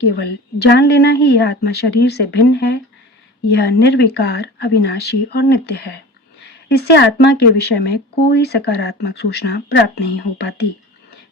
केवल जान लेना ही यह आत्मा शरीर से भिन्न है, यह निर्विकार, अविनाशी और नित्य है। इससे आत्मा के विषय में कोई सकारात्मक सूचना प्राप्त नहीं हो पाती।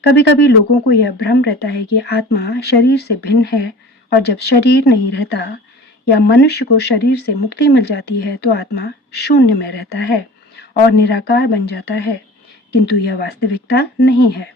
कभी कभी लोगों को यह भ्रम रहता है कि आत्मा शरीर से भिन्न है, और जब शरीर नहीं रहता या मनुष्य को शरीर से मुक्ति मिल जाती है तो आत्मा शून्य में रहता है और निराकार बन जाता है। किंतु यह वास्तविकता नहीं है।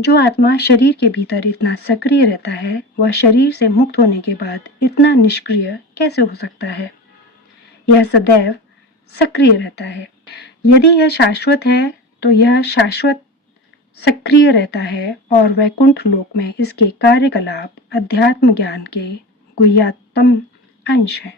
जो आत्मा शरीर के भीतर इतना सक्रिय रहता है, वह शरीर से मुक्त होने के बाद इतना निष्क्रिय कैसे हो सकता है? यह सदैव सक्रिय रहता है। यदि यह शाश्वत है तो यह शाश्वत सक्रिय रहता है और वैकुंठ लोक में इसके कार्यकलाप अध्यात्म ज्ञान के गुह्यतम अंश हैं।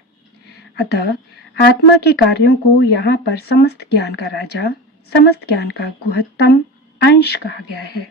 अतः आत्मा के कार्यों को यहाँ पर समस्त ज्ञान का राजा, समस्त ज्ञान का गुह्यतम अंश कहा गया है।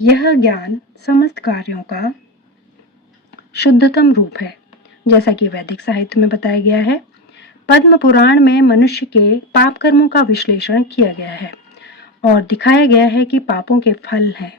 यह ज्ञान समस्त कार्यों का शुद्धतम रूप है, जैसा कि वैदिक साहित्य में बताया गया है। पद्म पुराण में मनुष्य के पाप कर्मों का विश्लेषण किया गया है और दिखाया गया है कि पापों के फल हैं।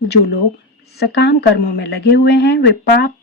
जो लोग सकाम कर्मों में लगे हुए हैं, वे पाप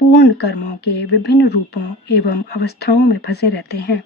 पूर्ण कर्मों के विभिन्न रूपों एवं अवस्थाओं में फंसे रहते हैं।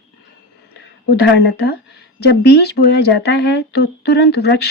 उदाहरणतः जब बीज बोया जाता है तो तुरंत वृक्ष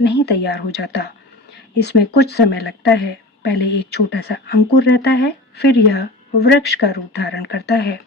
नहीं तैयार हो जाता। इसमें कुछ समय लगता है। पहले एक छोटा सा अंकुर रहता है, फिर यह वृक्ष का रूप धारण करता है।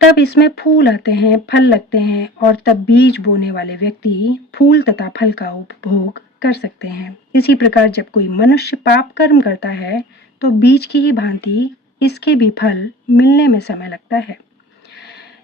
तब इसमें फूल आते हैं, फल लगते हैं और तब बीज बोने वाले व्यक्ति फूल तथा फल का उपभोग कर सकते हैं। इसी प्रकार जब कोई मनुष्य पाप कर्म करता है तो बीज की ही भांति इसके भी फल मिलने में समय लगता है।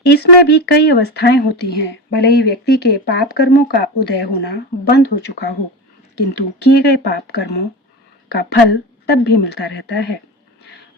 इसमें भी कई अवस्थाएं होती हैं। भले ही व्यक्ति के पाप कर्मों का उदय होना बंद हो चुका हो, किंतु किए गए पाप कर्मों का फल तब भी मिलता रहता है।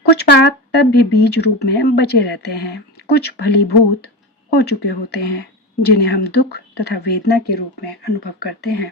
कुछ पाप तब भी बीज रूप में बचे रहते हैं। कुछ फलीभूत हो चुके होते हैं, जिन्हें हम दुख तथा वेदना के रूप में अनुभव करते हैं।